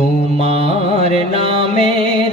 তোমার নামের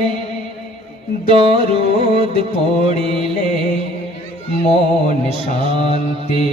দরুদ পড়িলে মন শান্তি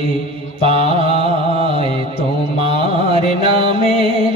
পায়। তোমার নামের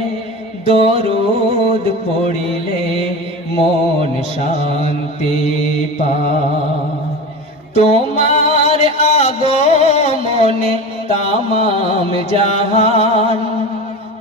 দরুদ পড়িলে মন শান্তি পায়। তোমার আগমনে তামাম জাহান,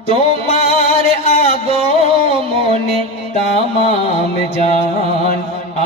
তোমার আগমনে তামাম জাহান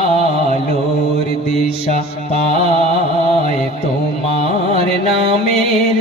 আলোর দিশা পায়। তোমার নামের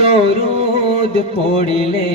দরুদ পড়িলে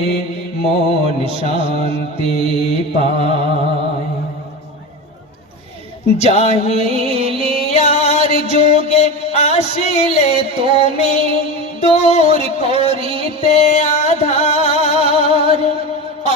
মন শান্তি পায়। জাহিলিয়ার যুগে আসিলে তুমি দূর করিতে আধার,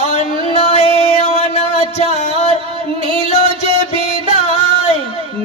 অন্যায় অনাচার নিল যে বিদায়,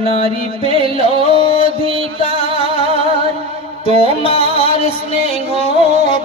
নারী পেল অধিকার। তোমার স্নেহ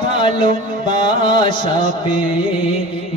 ভালোবাসা পেয়ে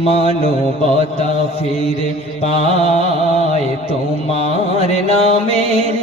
মানবতা ফিরে পায়। তোমার নামের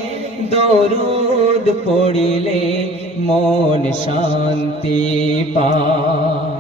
দরুদ পড়িলে মন শান্তি পায়।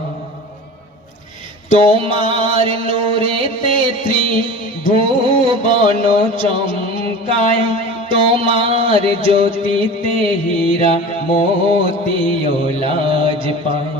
তোমার নূরেতে ত্রিভুবন চমকায়, তোমার জ্যোতিতে হীরা মোতিও লাজ পায়।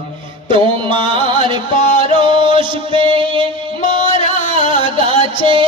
তোমার পরশ পেয়ে মরা গাছে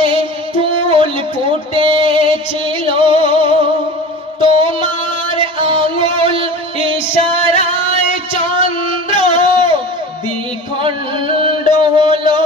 ফুল ফুটেছিল, তোমার আঙুল ইশারায় চন্দ্র দ্বিখণ্ড হলো।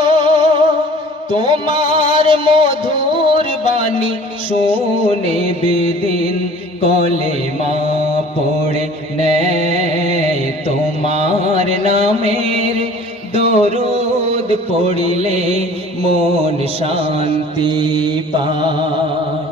তোমার মধুর বাণী শুনে বেদিন কলেমা পড়ে নেয়। তোমার নামের দরুদ পড়িলে মন শান্তি পায়।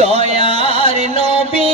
দয়ার নবী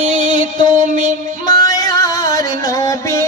তুমি মায়ার নবী,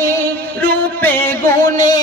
রূপে গুণে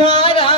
ভরা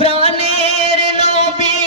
প্রাণের নবী,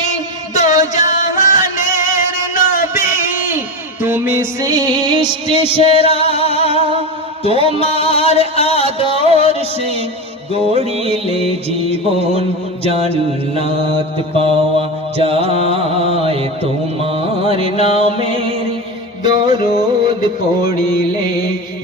দোজাহানের নবী তুমি সৃষ্টি সেরা। তোমার আদর্শে গড়িলে জীবন জান্নাত পাওয়া যায়। তোমার নামের দরুদ পড়িলে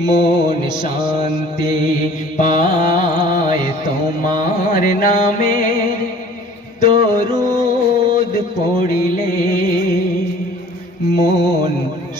মন শান্তি পায়। তোমার নামের দরুদ পড়িলে মন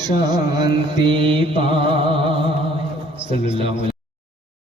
শান্তি পায়। সাল্লাল্লাহু